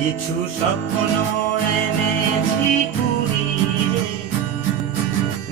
কিছু স্বপ্ন এনেছি কুড়িয়ে,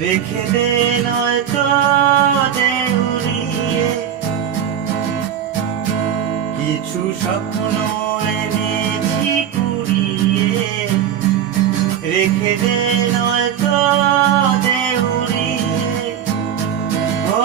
রেখে দে নয়তো দে উড়িয়ে। কিছু স্বপ্ন এনেছি কুড়িয়ে, রেখে দে নয়তো দে উড়িয়ে। ও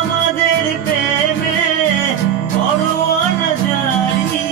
আমাদের প্রেমে বড় অনাচারী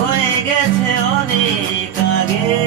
হয়ে গেছে অনেক আগে।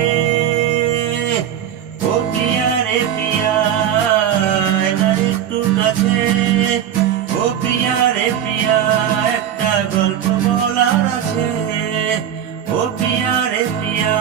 ও প্রিয়া রে প্রিয়া, না একটু কাছে। ও প্রিয়া রে প্রিয়া, একটা গল্প বলার আছে। ও প্রিয়া রে প্রিয়া,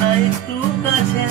না একটু কাছে।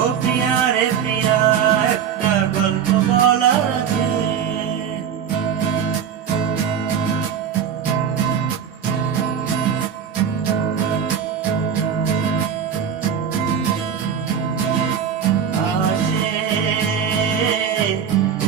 ও প্রিয়া রে প্রিয়া, একটা গল্প বলার আছে।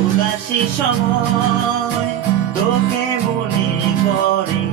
উদাসী সময় তোকে মনে করে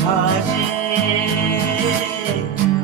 ভাসে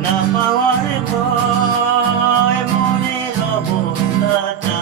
না পাওয়ার ভয়, মনের অবস্থাটা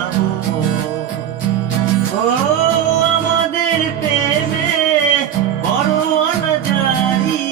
ও আমাদের প্রেমে বড় অনাচারী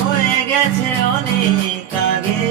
হয়ে গেছে অনেক আগে।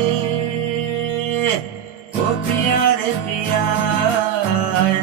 ও প্রিয়া রে প্রিয়া,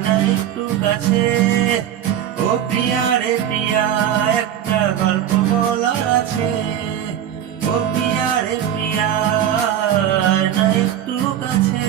না একটু কাছে। ও প্রিয়া রে প্রিয়া, একটা গল্প বলার আছে। ও প্রিয়া রে প্রিয়া, না একটু কাছে।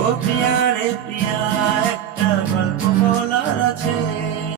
ও প্রিয়া